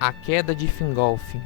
A queda de Fingolfin.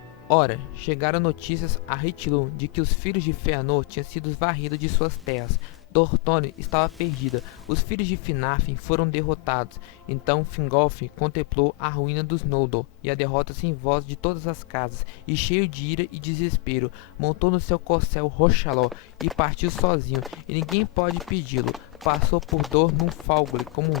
Ora, chegaram notícias a Hithlum de que os filhos de Fëanor tinham sido varridos de suas terras. Dorthone estava perdida. Os filhos de Finarfin foram derrotados. Então Fingolfin contemplou a ruína dos Noldor e a derrota sem voz de todas as casas, e cheio de ira e desespero, montou no seu corcel Roxaló e partiu sozinho, e ninguém pode impedi-lo. Passou por Dor num falgre, como um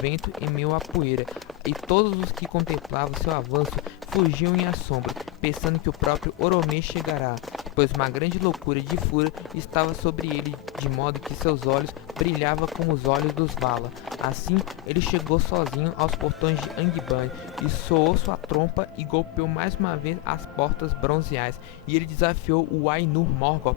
vento em meio à poeira, e todos os que contemplavam seu avanço fugiam em assombro, pensando que o próprio Oromê chegará, pois uma grande loucura de fúria estava sobre ele, de modo que seus olhos brilhavam como os olhos dos Vala. Assim, ele chegou sozinho aos portões de Angband, e soou sua trompa e golpeou mais uma vez as portas bronzeais, e ele desafiou o Ainur Morgoth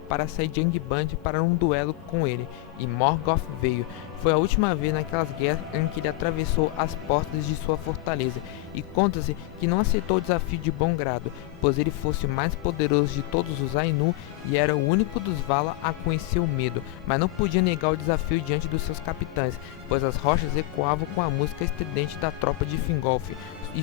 para sair de Angband para um duelo com ele, e Morgoth veio. Foi a última vez naquelas guerras em que ele atravessou as portas de sua fortaleza, e conta-se que não aceitou o desafio de bom grado, pois ele fosse o mais poderoso de todos os Ainur e era o único dos Vala a conhecer o medo, mas não podia negar o desafio diante dos seus capitães, pois as rochas ecoavam com a música estridente da tropa de Fingolfin, e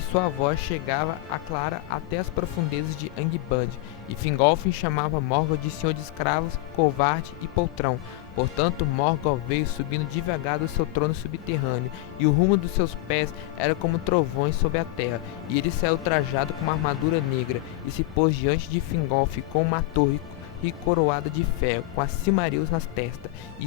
sua voz chegava a clara até as profundezas de Angband, e Fingolfin chamava Morgoth de senhor de escravos, covarde e poltrão. Portanto, Morgoth veio subindo devagar do seu trono subterrâneo, e o rumo dos seus pés era como trovões sobre a terra, e ele saiu trajado com uma armadura negra, e se pôs diante de Fingolfin com uma torre e coroada de ferro, com as cimareus nas testas, e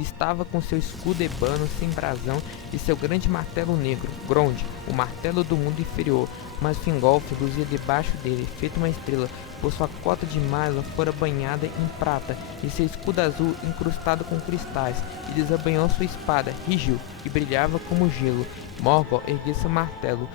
estava com seu escudo ebano sem brasão e seu grande martelo negro, Grond, o martelo do mundo inferior. Mas Fingolfin luzia debaixo dele, feito uma estrela, pois sua cota de malha fora banhada em prata, e seu escudo azul incrustado com cristais, e desabanhou sua espada, rígido, que brilhava como gelo. Morgoth ergueu seu martelo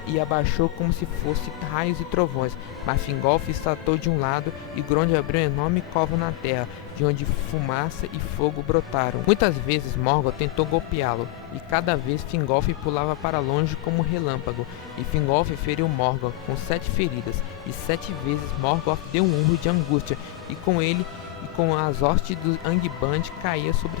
e abaixou como se fosse raios e trovões, mas Fingolfin saltou de um lado, e Grond abriu um enorme cova na terra, de onde fumaça e fogo brotaram. Muitas vezes Morgoth tentou golpeá-lo, e cada vez Fingolfin pulava para longe como um relâmpago, e Fingolfin feriu Morgoth com 7 feridas, e 7 vezes Morgoth deu um urro de angústia, e com ele e com as hostes do Angband caía sobre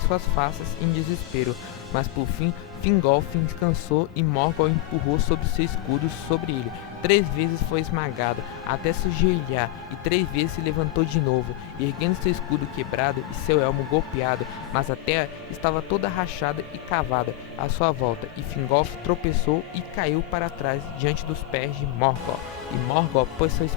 suas faces em desespero. Mas por fim Fingolfin cansou, e Morgoth empurrou sobre seu escudo sobre ele. 3 vezes foi esmagado, até se ajoelhar, e 3 vezes se levantou de novo, erguendo seu escudo quebrado e seu elmo golpeado, mas a terra estava toda rachada e cavada à sua volta, e Fingolfin tropeçou e caiu para trás diante dos pés de Morgoth. E Morgoth pôs seus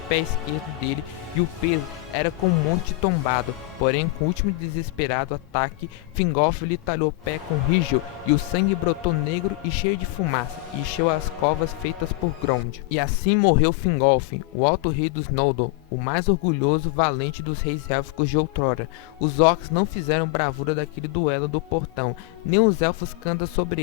pés esquerdos dele, e o peso era como um monte tombado. Porém, com o último desesperado ataque, Fingolfin lhe talhou o pé com rígel, e o sangue brotou negro e cheio de fumaça, e encheu as covas feitas por Grond. E assim morreu Fingolfin, o alto rei dos Noldor, o mais orgulhoso, valente dos reis élficos de outrora. Os orcs não fizeram bravura daquele duelo do portão, nem os elfos cantam sobre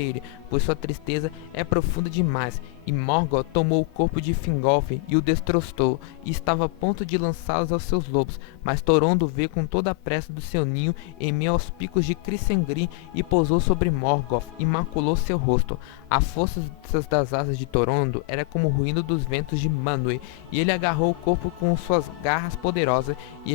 ele, pois sua tristeza é profunda demais. E Morgoth tomou o corpo de Fingolfin e o destroçou, e estava a ponto de lançá-los aos seus lobos, mas Torondo veio com toda a pressa do seu ninho em meio aos picos de Crisengrim e pousou sobre Morgoth e maculou seu rosto. A força das asas de Torondo era como o ruído dos ventos de Manwë, e ele agarrou o corpo com suas garras poderosas, e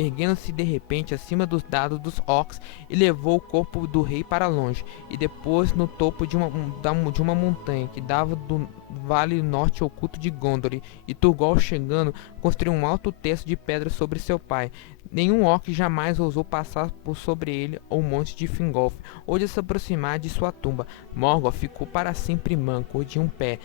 erguendo-se de repente acima dos dados dos orcs, e levou o corpo do rei para longe, e depois no topo de uma montanha que dava do vale norte oculto de Gondor, e Turgol, chegando, construiu um alto teto de pedra sobre seu pai. Nenhum orc jamais ousou passar por sobre ele ou o monte de Fingolfin, ou de se aproximar de sua tumba. Morgoth ficou para sempre manco de um pé.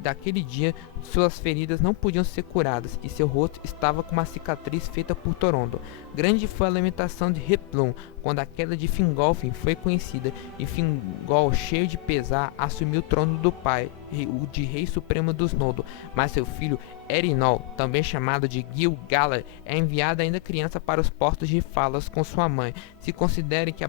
Daquele dia, suas feridas não podiam ser curadas, e seu rosto estava com uma cicatriz feita por Torondo. Grande foi a lamentação de Hithlum quando a queda de Fingolfin foi conhecida, e Fingol, cheio de pesar, assumiu o trono do pai, o de rei supremo dos Noldor. Mas seu filho Erinol, também chamado de Gil-galad, é enviado ainda criança para os portos de Falas com sua mãe. Se considere que a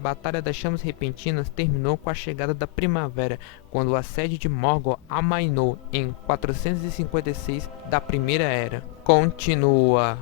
Batalha das Chamas Repentinas terminou com a chegada da primavera, quando o assédio de Morgoth amainou em 456 da Primeira Era. Continua.